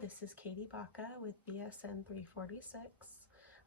this is Katie Baca with BSN346.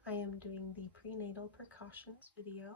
I am doing the prenatal precautions video.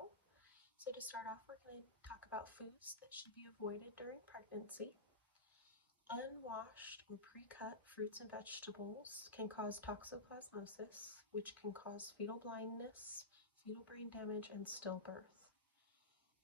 So to start off, we're going to talk about foods that should be avoided during pregnancy. Unwashed or pre-cut fruits and vegetables can cause toxoplasmosis, which can cause fetal blindness, fetal brain damage, and stillbirth.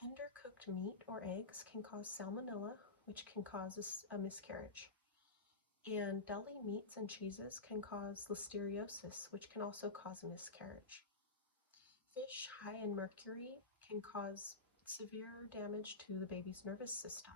Undercooked meat or eggs can cause salmonella, which can cause a miscarriage. And deli meats and cheeses can cause listeriosis, which can also cause a miscarriage. Fish high in mercury can cause severe damage to the baby's nervous system.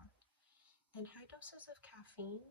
And high doses of caffeine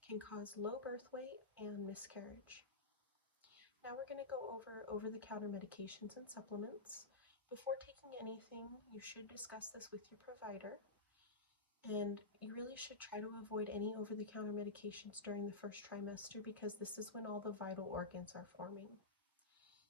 can cause low birth weight and miscarriage. Now we're going to go over over-the-counter medications and supplements. Before taking anything, you should discuss this with your provider. And you really should try to avoid any over-the-counter medications during the first trimester because this is when all the vital organs are forming.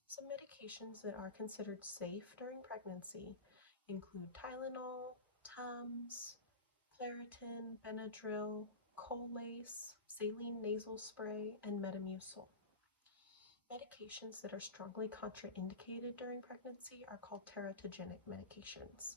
Some medications that are considered safe during pregnancy include Tylenol, Tums, Claritin, Benadryl, Colace, saline nasal spray, and Metamucil. Medications that are strongly contraindicated during pregnancy are called teratogenic medications.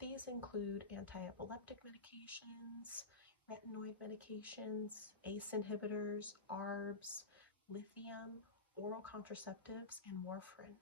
These include anti-epileptic medications, retinoid medications, ACE inhibitors, ARBs, lithium, oral contraceptives, and warfarin.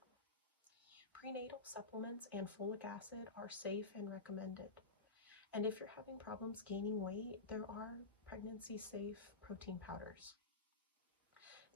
Prenatal supplements and folic acid are safe and recommended. And if you're having problems gaining weight, there are pregnancy-safe protein powders.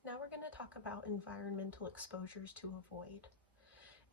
Now we're going to talk about environmental exposures to avoid.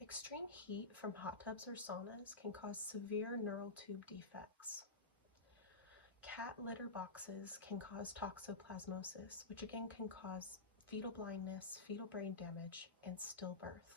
Extreme heat from hot tubs or saunas can cause severe neural tube defects. Cat litter boxes can cause toxoplasmosis, which again can cause fetal blindness, fetal brain damage, and stillbirth.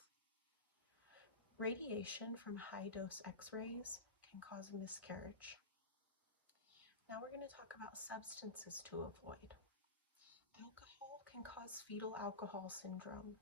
Radiation from high-dose X-rays can cause a miscarriage. Now we're going to talk about substances to avoid. Alcohol can cause fetal alcohol syndrome,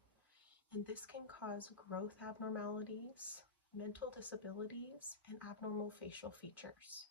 and this can cause growth abnormalities, mental disabilities, and abnormal facial features.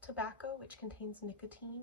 Tobacco, which contains nicotine,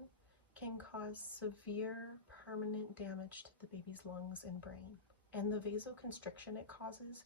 can cause severe permanent damage to the baby's lungs and brain, and the vasoconstriction it causes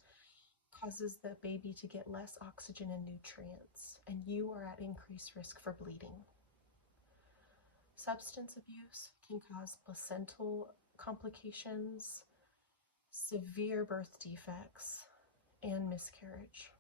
the baby to get less oxygen and nutrients, and you are at increased risk for bleeding. Substance abuse can cause placental complications, severe birth defects, and miscarriage.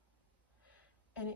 And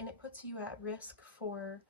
it puts you at risk for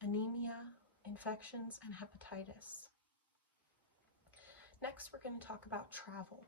anemia, infections, and hepatitis. Next, we're going to talk about travel.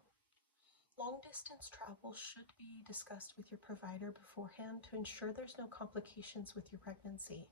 Long-distance travel should be discussed with your provider beforehand to ensure there's no complications with your pregnancy.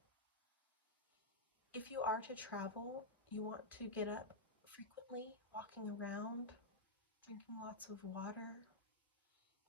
If you are to travel, you want to get up frequently, walking around, drinking lots of water,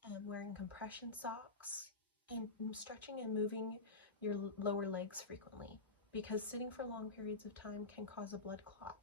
and wearing compression socks, and stretching and moving your lower legs frequently, because sitting for long periods of time can cause a blood clot.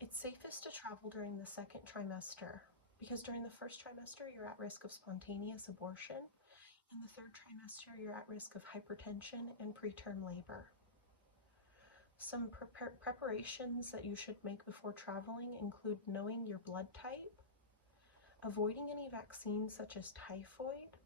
It's safest to travel during the second trimester, because during the first trimester you're at risk of spontaneous abortion, and the third trimester you're at risk of hypertension and preterm labor. Some preparations that you should make before traveling include knowing your blood type, avoiding any vaccines such as typhoid,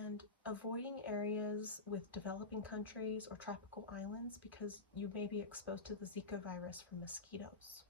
and avoiding areas with developing countries or tropical islands because you may be exposed to the Zika virus from mosquitoes.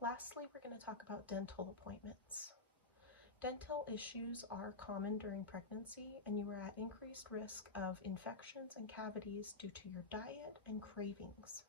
Lastly, we're going to talk about dental appointments. Dental issues are common during pregnancy, and you are at increased risk of infections and cavities due to your diet and cravings.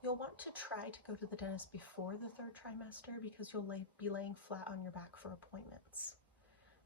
You'll want to try to go to the dentist before the third trimester because you'll be laying flat on your back for appointments,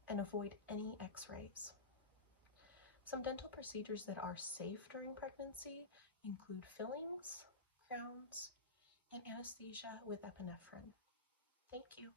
and avoid any X-rays. Some dental procedures that are safe during pregnancy include fillings, crowns, and anesthesia with epinephrine. Thank you.